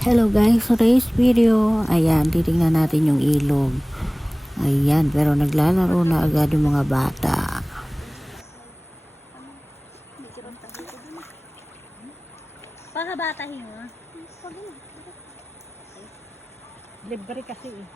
Hello guys, so today's video, ayan, titingnan natin yung ilog. Ayan, pero naglalaro na agad yung mga bata. Para bata mo. Libre kasi eh.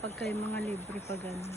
Pagka yung mga libre pa gano'n.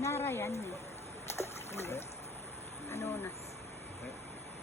Nara yan eh. Ano nas?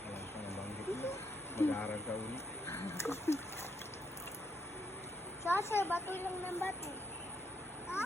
Alam ko na banggit mo. Mag-aaral ka ulit. Sasha, bato lang ng bato. Ha?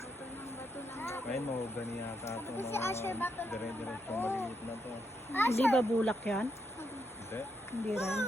Ngayon mo, gani yata ito Kasi si Asher, bato lang ng dire-diretso bato. maliit na to. Hindi ba bulak yan? Hindi. Hindi rin.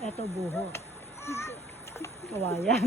Eto buho. Kawayan.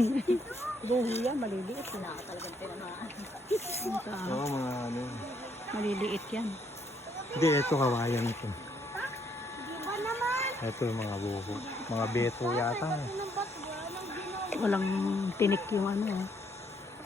Buho yan, maliliit. Talagang tinamaan. Oo, mga ano. Maliliit yan. Hindi, ito kawayan ito. Di ba naman? Ito yung mga buho. Mga beto yata. Ng bato, walang ginawa. Walang tinik yung ano.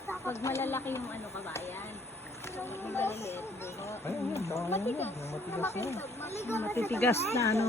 Pag malalaki yung ano kabayan. Yung maliliit buho. Ay, yun. Kawayan yun. Yung matigas na yun. Maligo na Matitigas na ano.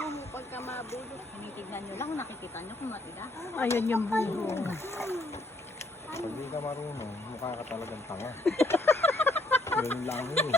Buho pagka mabulok. Tinitignan nyo lang, nakikita nyo kung matigas. Ayun yung buho. Pag di ka marunong, mukha ka talagang tanga. Ganun lang yun.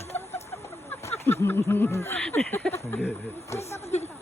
Sadak dito.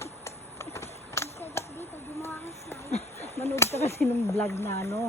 Sadak dito, gumawa ka slide. Manood ka kasi ng vlog na ano.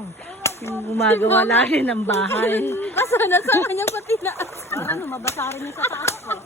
Yung gumagawa lagi ng bahay. Basa na sa kanyang patinaas. Ano, mabasa rin yung sa taas ko.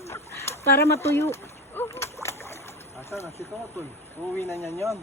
Para matuyo. Asa na si Totol? Uuwi na niyan yun.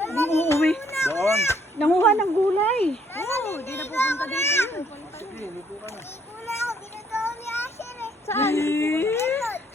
Uuwi. Doon. Nanguha ng gulay. Oo, di na pupunta dito. Sige, lipo ka na. Wala ako, ginagawa ni Asher eh. Saan?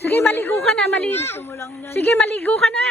Sige, maligo ka na. Gusto mo lang yan. Sige, maligo ka na.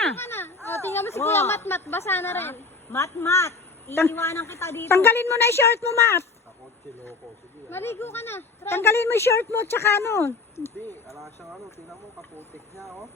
O, tingnan mo si Kuya Matmat, basa na rin. Mat-mat. Iiwanan kita dito. Tanggalin mo na yung short mo, Mat. Ako, chiloko. Sige. Maligo ka na. Tanggalin mo yung short mo, tsaka ano. Hindi, ala siyang ano. Tingnan mo, kaputik niya, oh.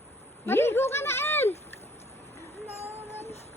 Maligo ka na, En.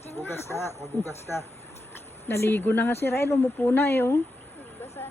Magugas ka, magugas ka. Naligo na nga si Rael. Umupo na eh, oh.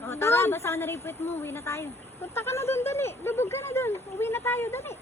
Oh, tara, basa na repeat mo. Uwi na tayo. Punta ka na doon, dali. Lubog ka na doon. Uwi na tayo, dali.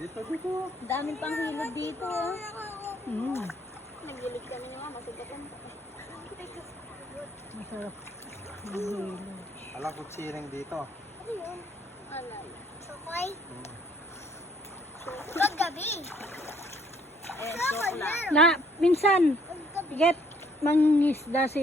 Dito, dito. Daming pang hilod dito. Mm. Nagilig ka na naman, masugatan ka. Masarap. Ala, kutsiring dito. Ano yun? Alay. Chokoy? Paggabi. Na, minsan, get mangisda si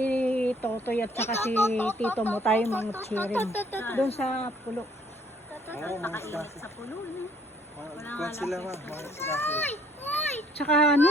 Totoy at saka si Tito mo tayo mangutsiring. Doon sa pulo. Oo, mga isda. Nakainit sa pulo. No? Mga sila, ma. Mga isda sila. Tsaka ano,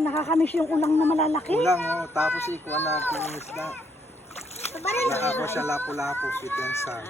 nakakamiss yung ulang na malalaki. Ulang, oh. Tapos ikuha natin yung isda. Nakako siya lapu-lapu, sweet and sour.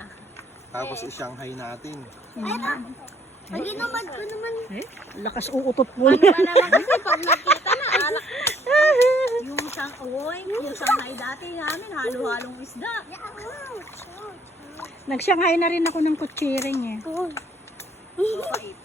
Tapos i-Shanghai natin. Ang ginamad ko naman. Eh, lakas uutot mo. Ano ba naman kasi pag nakita na, alak na. Yung sang uwoy, yung Shanghai dati namin, halo-halong isda. Nagshanghai na rin ako ng kutsiring eh. Mapait.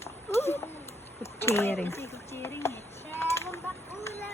Kutsiring. Kasi kutsiring eh.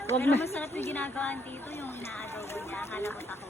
Wag Pero na. masarap yung ginagawa dito, yung inaadobo niya. Halabot ako.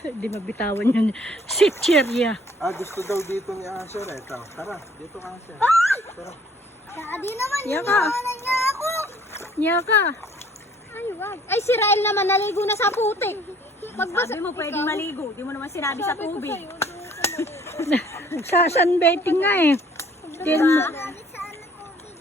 Di mabitawan yun. Sitcherya. Ah, gusto daw dito ni Asher eh. Tara, dito ka Asher. Tara. Sabi naman, Yaka. iniwanan niya ako. Yaka. Ay, wag. Ay, si Rael naman, naligo na sa putik. Sabi mo pwedeng maligo, di mo naman sinabi sa tubig. Sa sunbathing nga eh. Din mo.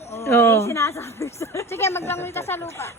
Oo, Oo. sinasabi sa... Sige, maglangoy ka sa lupa.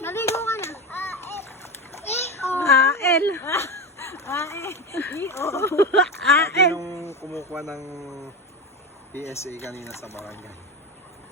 Naligo ka na. AL. Sabi nung kumukuha ng PSA kanina sa barangay.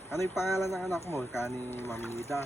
Ano yung pangalan ng anak mo? Kani Mamida.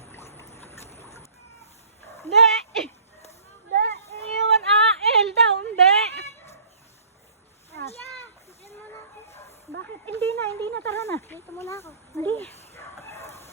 Hindi. Hindi. Iwan AL daw. Hindi. Bakit? Hindi na. Tara na. Dito muna ako. Hindi.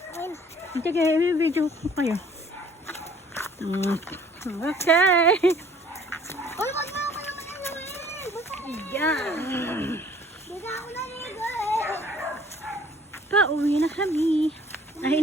Ayun. Sige, video ko kayo. Okay. Uy, wag na ako naman ang naman. Yan. Bigla ako naligo eh. Pauwi na kami. Ay,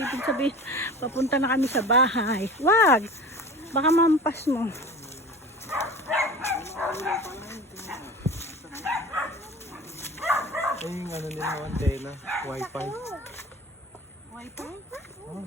ibig sabihin, papunta na kami sa bahay. Wag! Baka mampas mo. Ay, yung ano nila, antena, wifi. Wifi? Oh.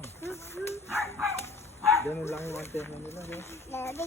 Ganun lang yung antena nila.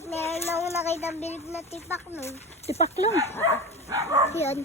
Meron na ako nakita bilib na tipak nun. Tipak lang. Yun.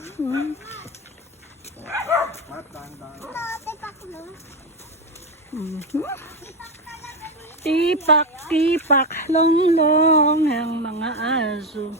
Matandaan. Tipak nun. Tipak, tipak, long, long, ang mga aso.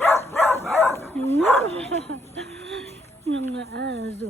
Mga aso.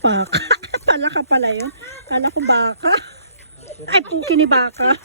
Baka. Pala ka pala yun. Kala ko baka. Ay, puki ni baka.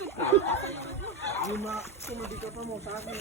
Sumadi ka pa mo sa akin.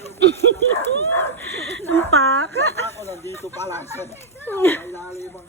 Ang baka. Ako nandito pala sa ilalim ang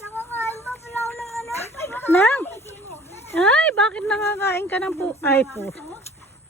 Nakakain pa pala ako ng ano. Nang? Ay, bakit nakakain ka ng ay po?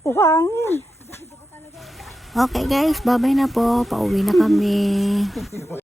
Puhangin. Okay guys, bye-bye na po. Pauwi na kami.